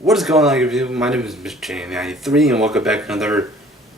What is going on, everybody? My name is Mr.93 and welcome back to another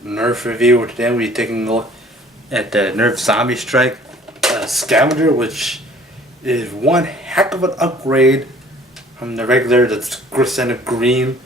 Nerf review. Today we'll be taking a look at the Nerf Zombie Strike Scavenger, which is one heck of an upgrade from the regular, that's Crescent Green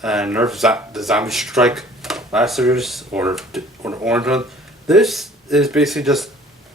the Zombie Strike blasters, or the orange one. This is basically just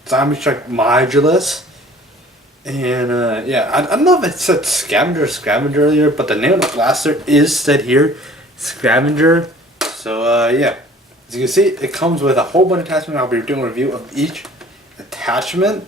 Zombie Strike Modulus. And yeah, I don't know if it said Scavenger or Scravenger earlier, but the name of the blaster is said here, Scravenger. So yeah, as you can see, it comes with a whole bunch of attachments. I'll be doing a review of each attachment.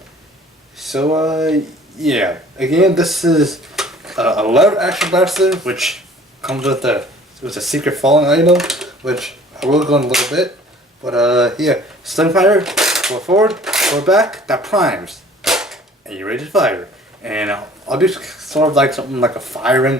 So yeah, again, this is a lever action blaster, which comes with a secret falling item, which I will go in a little bit. But yeah, slim fire, go forward, go back, that primes. And you're ready to fire. And I'll do sort of like something like a firing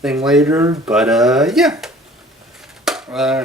thing later, but yeah.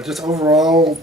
Just overall,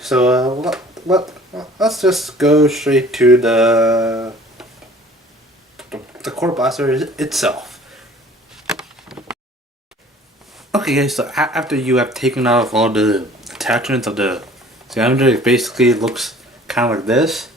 so let's just go straight to the core blaster itself. Okay guys, so after you have taken off all the attachments of the Scavenger, it basically looks kind of like this.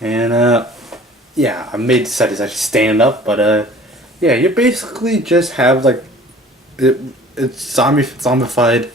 And yeah, I made the set is actually stand up, but yeah, you basically just have like it's zombified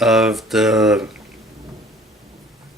of the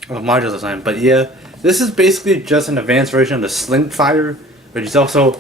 module design. But yeah, this is basically just an advanced version of the sling fire, which is also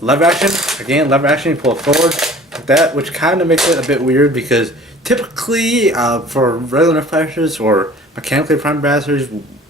lever action. Again, lever action, you pull it forward like that, which kind of makes it a bit weird because typically for regular Nerf blasters or mechanically primed blasters,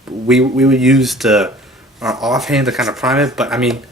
we would use the offhand to kind of prime it. But I mean,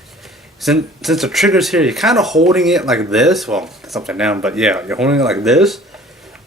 since the trigger's here, you're kind of holding it like this. Well, it's upside down, but yeah, you're holding it like this.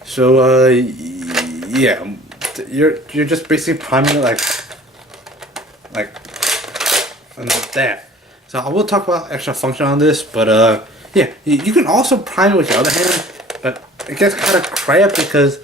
So yeah, you're just basically priming it like that. So I will talk about extra function on this, but yeah, you can also prime it with your other hand, but it gets kind of cramped because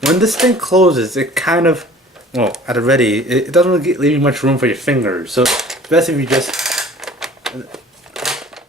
when this thing closes, it kind of, well, at the ready, it doesn't really leave you much room for your fingers. So it's best if you just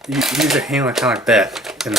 use your hand like kind of like that, and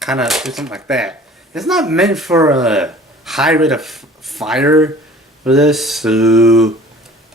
kind of do something like that. It's not meant for a high rate of fire for this. So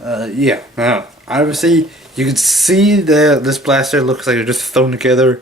yeah, obviously you can see that this blaster looks like it's just thrown together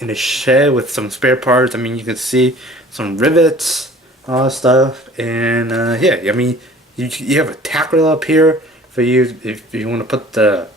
in a shed with some spare parts. I mean, you can see some rivets, all that stuff, and yeah, I mean, you have a tack rail up here for you if you want to put the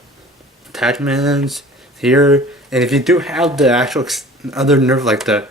attachments here. And if you do have the actual other Nerf, like the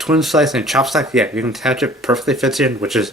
twin slice and chop stack, yeah, you can attach it perfectly, fits in, which is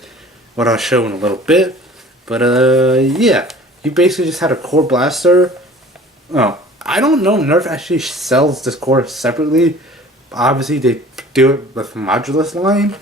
what I'll show in a little bit. But yeah, you basically just had a core blaster. Well, I don't know, Nerf actually sells this core separately. Obviously they do it with Modulus line,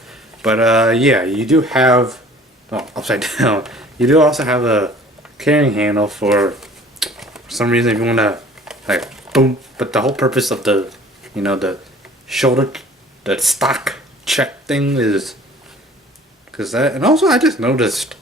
but yeah, you do have, oh, upside down, you do also have a carrying handle for some reason if you want to, like, boom. But the whole purpose of the, you know, the shoulder, the stock check thing is because that. And also I just noticed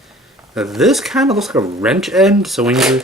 that this kind of looks like a wrench end, so when you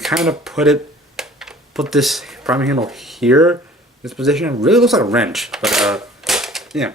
kind of put this priming handle here, this position, it really looks like a wrench. But yeah.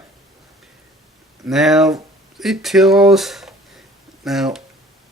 Now details. Now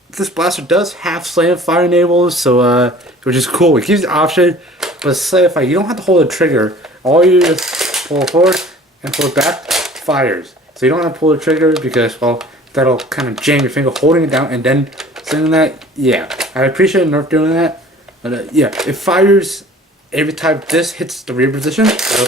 this blaster does have slam fire enables, so which is cool. It gives you the option, but slam fire, you don't have to hold the trigger. All you just pull it forward and pull it back, fires. So you don't have to pull the trigger because, well, that'll kind of jam your finger holding it down and then sending that. Yeah, I appreciate Nerf doing that, but yeah, it fires every time this hits the rear position. So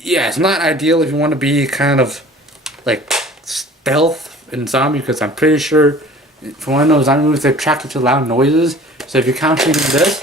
yeah, it's not ideal if you want to be kind of like stealth in zombie, because I'm pretty sure for one of those zombie movies, they're attracted to loud noises. So if you're concentrating on this,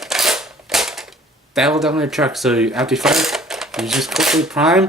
that will definitely attract. So after you fire, you just quickly prime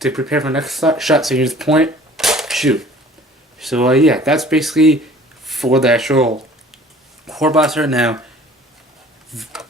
to prepare for the next shot. So you just point, shoot. So yeah, that's basically for the actual core blaster. Now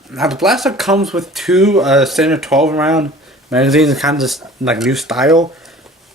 the blaster comes with two standard 12 round magazines, and kind of just like new style.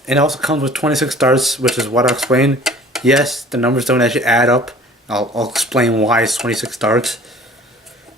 And it also comes with 26 darts, which is what I'll explain. Yes, the numbers don't actually add up. I'll explain why it's 26 darts.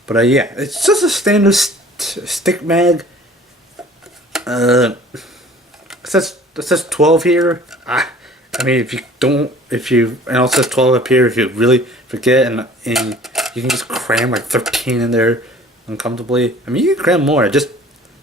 But yeah, it's just a standard stick mag. It says 12 here. I mean, and also says 12 up here if you really forget, and you can just cram like 13 in there uncomfortably. I mean, you can cram more. It just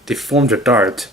deforms your dart.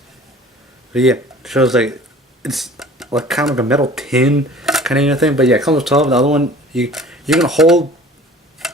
But yeah, it shows like it's like kind of like a metal tin kind of thing. But yeah, it comes with 12. The other one you can hold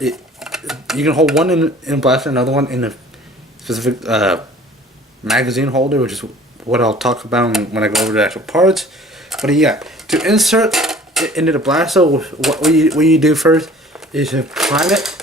it. You can hold one in a blaster, another one in a specific magazine holder, which is what I'll talk about when I go over the actual parts. But yeah, to insert it into the blaster, what you do first is you prime it.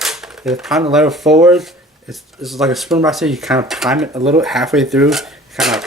You prime the lever forward. It's like a spring blaster. You kind of prime it a little halfway through. Kind of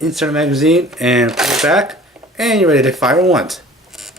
insert the magazine and pull it back, and you're ready to fire once.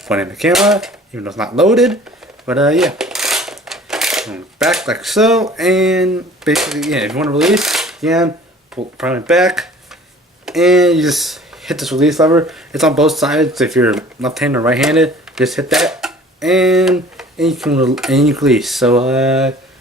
Point in the camera, even though it's not loaded. But yeah. Back like so, and basically, yeah, if you want to release, again, prime it back, and you just hit this release lever. It's on both sides. If you're left-handed or right-handed, just hit that, and you can release. So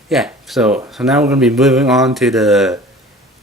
yeah, so now we're gonna be moving on to the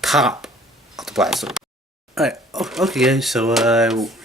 top of the blaster. All right, okay, guys. So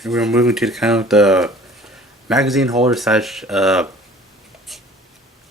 we're moving to the kind of the magazine holder slash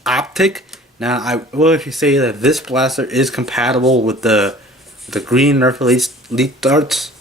optic. Now, I will if you say that this blaster is compatible with the green Nerf Elite darts.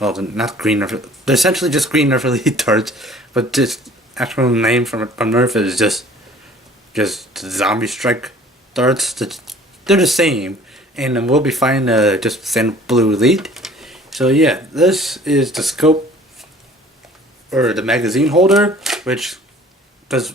Well, not green Nerf. They're essentially just green Nerf Elite darts, but just actual name from Nerf is just zombie strike darts. They're the same, and then we'll be fine just send blue Elite. So yeah, this is the scope or the magazine holder, which does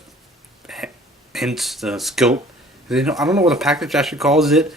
hence the scope. I don't know what the package actually calls it,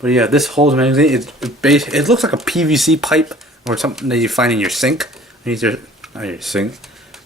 but yeah, this holds magazine. It looks like a PVC pipe or something that you find in your sink. Not your sink.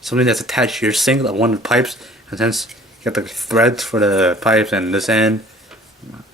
Something that's attached to your sink, like one of the pipes. And since you got the threads for the pipes and this end,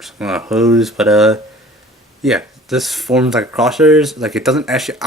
some hose. But yeah, this forms like crosshairs. Like it doesn't actually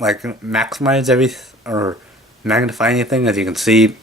maximize everything or magnify anything, as you can see.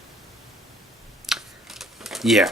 Yeah.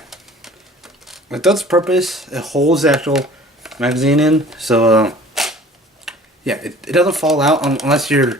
It does its purpose. It holds the actual magazine in, so yeah, it doesn't fall out unless you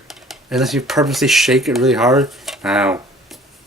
purposely shake it really hard. Now,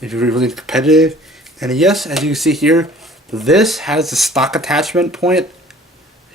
if you're really competitive, and yes, as you can see here, this has the stock attachment point.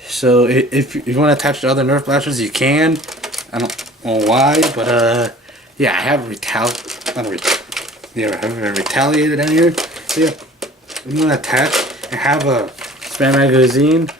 So if you want to attach to other Nerf blasters, you can. I don't know why, but yeah, I have retaliated down here. So yeah, if you want to attach and have a spare magazine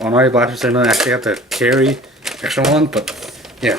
on all your blasters, I don't actually have to carry extra one, but yeah,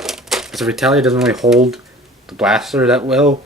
so retaliate doesn't really hold the blaster that well,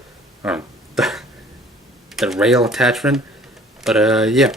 the rail attachment, but yeah,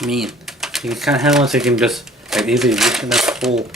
I mean, you can kind of handle it so you can just like easily reach in that pull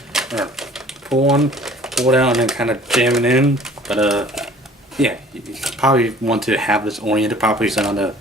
it out and then kind of jam it in, but yeah, you probably want to have this oriented properly so you don't have to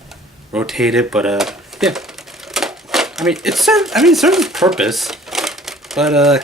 rotate it, but yeah. I mean, it serves its purpose, but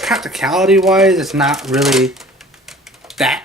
practicality-wise, it's not really that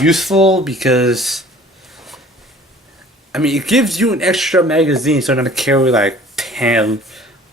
useful because, I mean, it gives you an extra magazine, so you're gonna carry like 10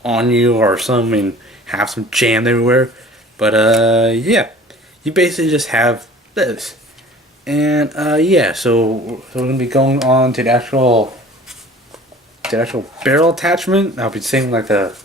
on you or something, and have some jammed everywhere. But yeah, you basically just have this, and yeah. So we're gonna be going on to the actual barrel attachment. I'll be saying like the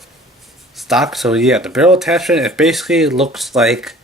stock. So yeah, the barrel attachment, it basically looks like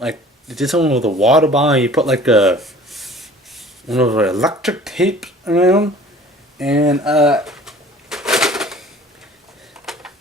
you did something with a water bottle. You put like one of the electric tape around, and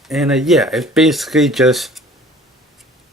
yeah, it's basically just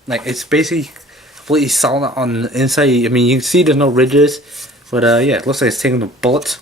like it's basically completely solid on the inside. I mean, you can see there's no ridges, but yeah, it looks like it's taking the bullets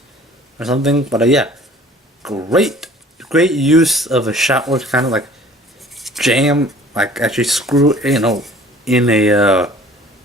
or something, but yeah, great use of a shot where kind of like jam, like actually screw, in a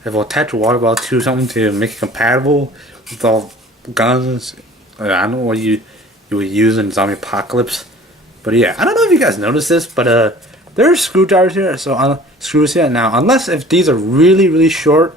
if we'll attach a water bottle to something to make it compatible with all guns. I don't know what you would use in zombie apocalypse, but yeah, I don't know if you guys noticed this, but there are screwdrivers here, so screws here. Now, unless if these are really short,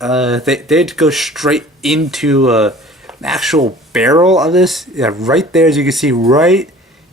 they'd go straight into the actual barrel of this. Yeah, right there, as you can see, right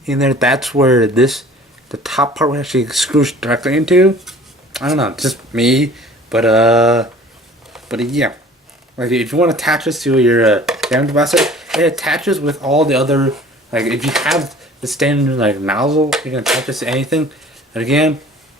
in there, that's where the top part actually screws directly into. I don't know, it's just me, but yeah. Like if you want to attach this to your Scavenger blaster, it attaches with all the other. Like if you have the standard like nozzle, you can attach this to anything. And again,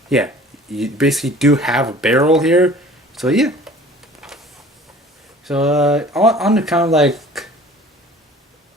yeah, you basically do have a barrel here. So yeah. So on the kind of like,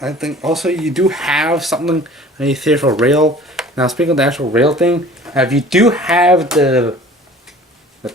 I think also you do have something underneath here for a rail. Now speaking of the actual rail thing, if you do have the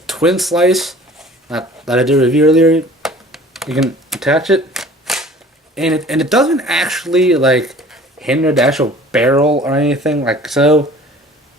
twin slice that I did review earlier, you can attach it, and it doesn't actually like hinder the actual barrel or anything like so,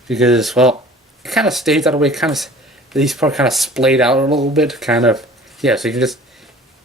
because well, it kind of stays out of the way. Kind of these parts kind of splayed out a little bit, kind of yeah. So you can just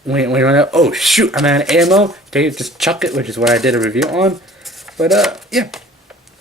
when you run out, oh shoot, I'm out of ammo. Just chuck it, which is what I did a review on. But yeah,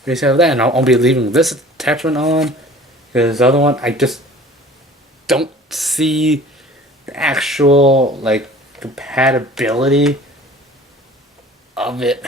basically have that, and I'll be leaving this attachment on because the other one I just don't see the actual like compatibility of it.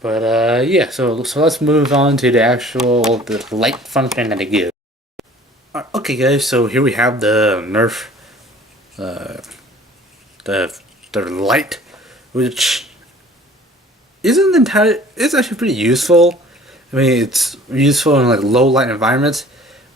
But yeah, so let's move on to the light function that it gives. Okay guys, so here we have the Nerf the light, which isn't entirely, it's actually pretty useful. I mean, it's useful in like low light environments.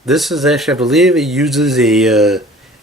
This is actually, I believe it uses a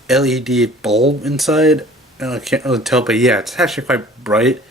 LED bulb inside. I can't really tell, but yeah, it's actually quite bright.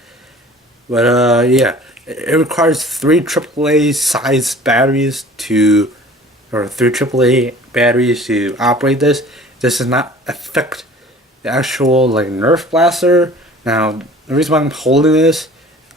But yeah, it requires 3 AAA size batteries to, or 3 AAA batteries to operate this. This does not affect the actual like Nerf blaster. Now, the reason why I'm holding this,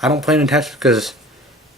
I don't plan to attach it because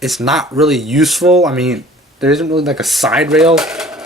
it's not really useful. I mean, there isn't really like a side rail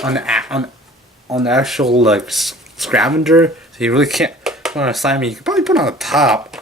on the actual like Scravenger, so you really can't put on a side. I mean, you can probably put it on the top,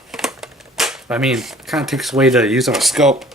but I mean, it kind of takes away the use of a scope.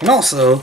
And also,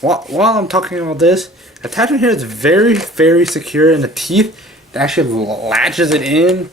while I'm talking about this, the attachment here is very, very secure, and the teeth that actually latches it in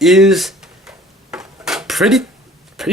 is pretty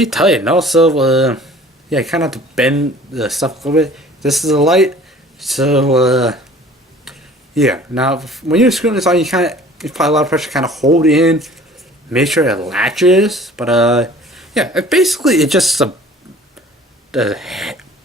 tight. And also, yeah, you kind of have to bend the stuff a little bit. This is a light, so yeah. Now, when you're screwing this on, you apply a lot of pressure, kind of hold in, make sure it latches. But yeah, it's just the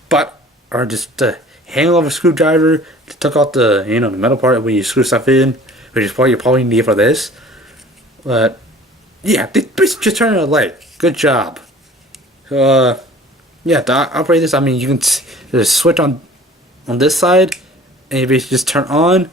butt or just the handle of a screwdriver to take out the the metal part when you screw stuff in, which is what you probably need for this. But yeah, they basically just turn on a light. Good job. So yeah, to operate this, I mean, you can there's a switch on this side, and you basically just turn on,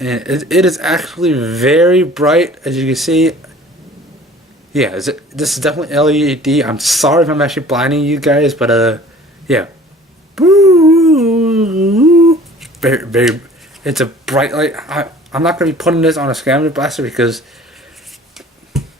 and it is actually very bright, as you can see. Yeah, this is definitely LED. I'm sorry if I'm actually blinding you guys, but yeah. Very, it's a bright light. I'm not going to be putting this on a Scavenger blaster because,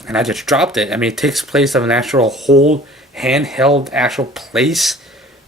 and I just dropped it. I mean, it takes place of an actual whole handheld actual place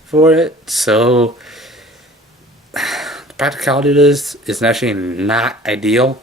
for it. So the practicality of this is actually not ideal.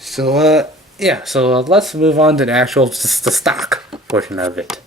So yeah, so let's move on to the actual the stock portion of it.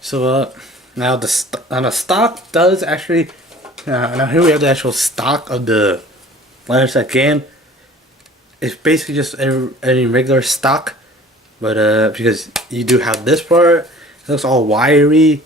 So now the stock does actually now here we have the actual stock of the lighters. Again, it's basically just any regular stock, but because you do have this part, it looks all wiry,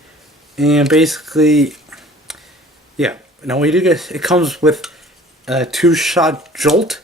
and basically, yeah. Now what you do get, it comes with a 2-shot jolt,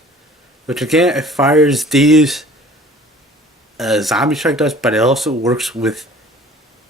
which again it fires these zombie strike darts, but it also works with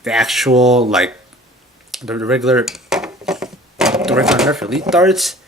the actual like the regular Nerf Elite darts.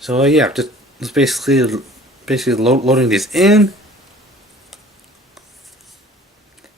So yeah, just basically loading these in.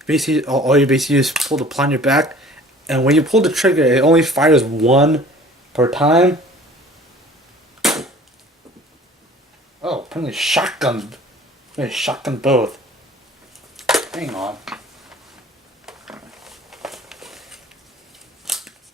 Basically, all you basically do is pull the plunger back, and when you pull the trigger, it only fires 1 per time. Oh, apparently shotgun both. Hang on.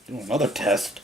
Do another test.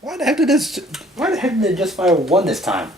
Why the heck did it just fire 1 this time?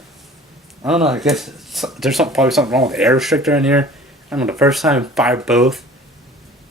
I don't know, I guess there's probably something wrong with the air restrictor in here. I don't know, the first time I fired both.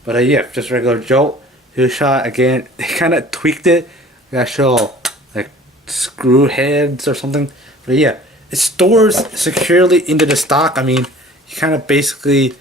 But yeah, just regular jolt. Two shot again. They kind of tweaked it. The actual like screw heads or something. But yeah, it stores securely into the stock. I mean, you kind of basically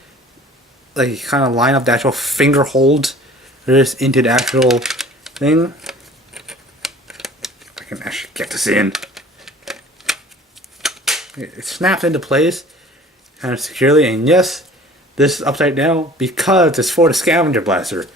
like you kind of line up the actual finger holds for this into the actual thing. I can actually get this in. It snaps into place kind of securely, and yes, this is upside down because it's for the Scavenger blaster.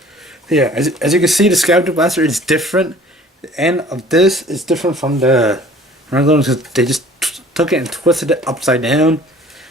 Yeah, as you can see, the Scavenger blaster is different. The end of this is different from the regular ones because they just took it and twisted it upside down.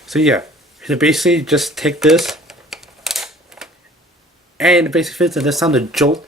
So yeah, you basically just take this and it basically fits in this on the jolt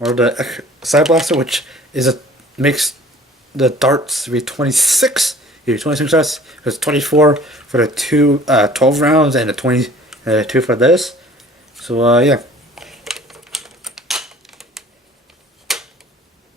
or the side blaster, which is makes the darts to be 26. 26 darts. There's 24 for the 12 rounds and the 22 for this. So yeah,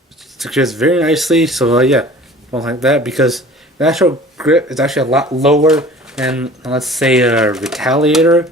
it secures very nicely. So yeah, like that, because the actual grip is actually a lot lower than, let's say, a Retaliator.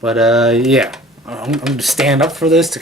But yeah, I'm gonna stand up for this to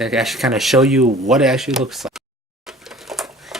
actually show you what it actually looks like.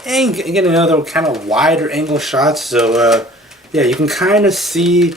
And get another kind of wider angle shots, so yeah, you can kind of see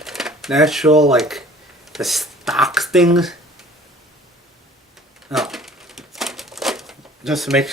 the actual like the stock things. Oh, just to make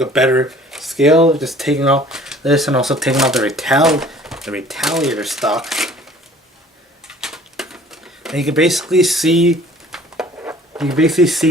a better scale, just taking off this and also taking off the Retaliator stock, and you can basically see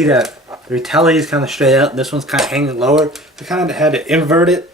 that the Retaliator is kind of straight out, and this one's kind of hanging lower. They kind of had to invert it,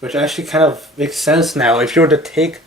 which actually kind of makes sense now. If you were to take,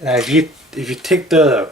if you take the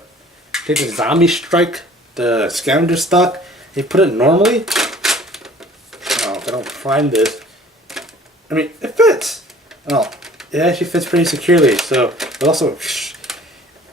Zombie Strike, the Scavenger stock, you put it normally. Oh, if I don't find this, I mean, it fits. Oh, it actually fits pretty securely. So it's also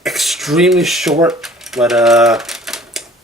extremely short, but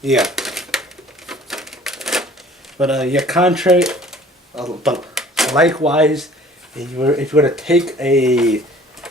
yeah. But yeah, contrary, but likewise, if you were to take the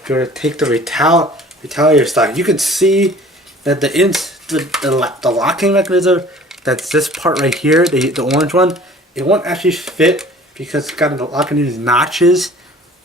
Retaliator stock, you can see that the locking mechanism, that's this part right here, the orange one, it won't actually fit because it's got the locking these notches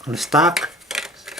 on the stock.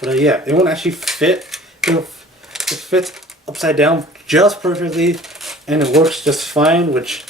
But yeah, it won't actually fit. It fits upside down just perfectly, and it works just fine. Which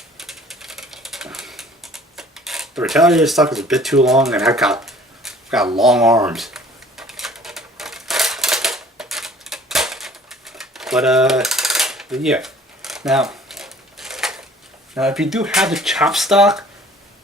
the Retaliator stock is a bit too long, and I've got long arms. But yeah. Now if you do have the chop stock,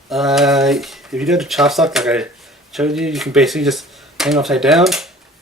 if you do the chop stock like I showed you, you can basically just hang upside down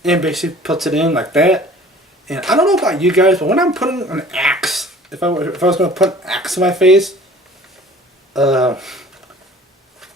and basically puts it in like that. And I don't know about you guys, but when I'm putting an axe, if I was going to put an axe in my face,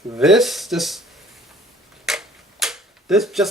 this just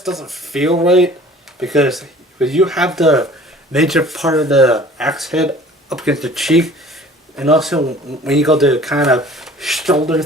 doesn't feel right, because you have the major part of the axe head up against the cheek, and also when you go to kind of shoulder,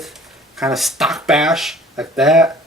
kind of stock bash like that,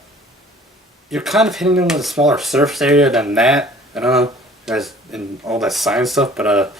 you're kind of hitting them with a smaller surface area than that. I don't know, guys, and all that science stuff, but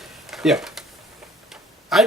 yeah, I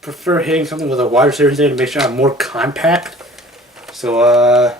prefer hitting something with a wider surface area to make sure I'm more compact. So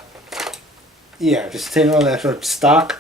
yeah, just taking on the actual stock,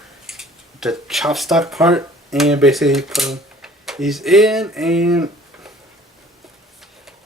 the chop stock part, and basically putting these in. And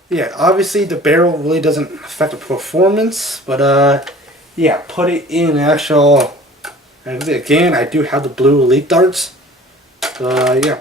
yeah, obviously the barrel really doesn't affect the performance, but yeah, put it in actual. And again, I do have the blue elite darts. Yeah,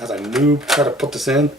as a noob, try to put this in.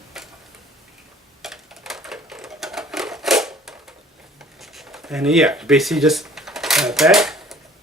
And yeah, basically just kind of back,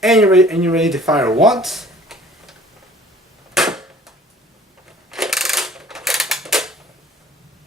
and you're ready to fire once.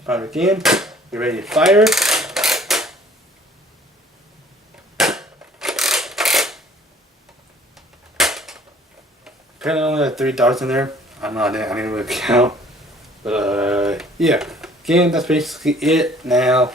Fire again. You're ready to fire. Apparently, I only had 3 darts in there. I don't know. I didn't really count. But yeah. Again, that's basically it. Now,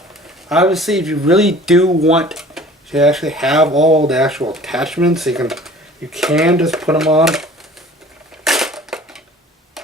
obviously, if you really do want to actually have all the actual attachments, you can just put them on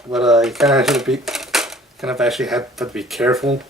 but you kind of have to be, actually have to be careful.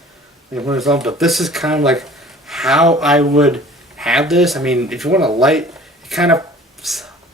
But this is kind of like how I would have this. I mean, if you want a light, it kind of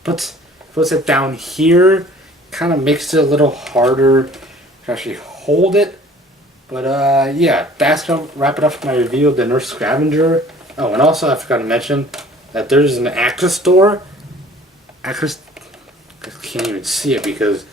puts it down here, kind of makes it a little harder to actually hold it. But yeah, that's gonna wrap it up for my review of the Nerf Scavenger. Oh, and also I forgot to mention that there's an Access store. I can't even see it because,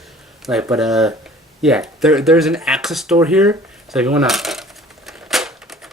like, but yeah, there's an Access store here. So if you wanna,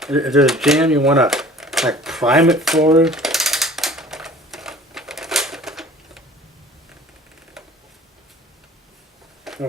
if there's a jam, you wanna like prime it forward.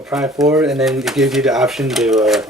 Prime it forward, and then it gives you the option to.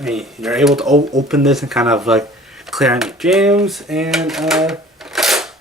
I mean, you're able to open this and kind of like clear any jams, and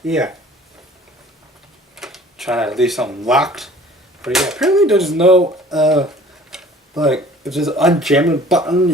yeah, try to leave something locked. But yeah, apparently there's no like if there's an unjamming button,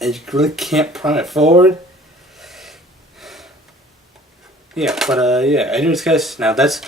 and you really can't prime it forward. Yeah, but yeah, anyways, guys, this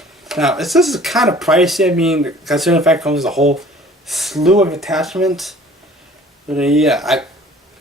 is kind of pricey. I mean, considering the fact it comes with a whole slew of attachments. But yeah,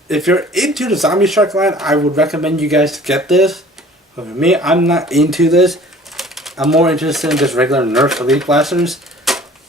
if you're into the Zombie Strike line, I would recommend you guys to get this. But for me, I'm not into this. I'm more interested in just regular Nerf Elite Blasters.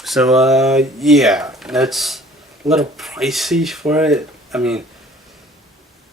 So yeah, that's a little pricey for it. I mean,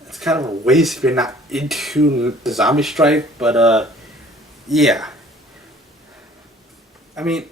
it's kind of a waste if you're not into the Zombie Strike. But yeah, I mean,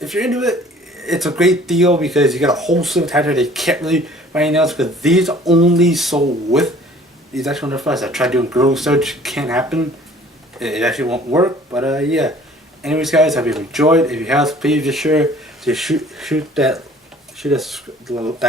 if you're into it, it's a great deal because you get a whole slew of attachments that you can't really find anything else, because these are only sold with these actual Nerf blasters. I tried doing Google search, can't happen. It actually won't work. But yeah. Anyways, guys, I hope you enjoyed. If you have, please be sure to shoot that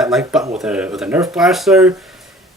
like button with a Nerf blaster,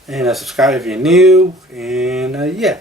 and subscribe if you're new. And yeah.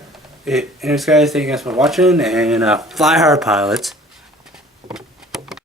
Anyways, guys, thank you guys for watching, and fly hard, pilots.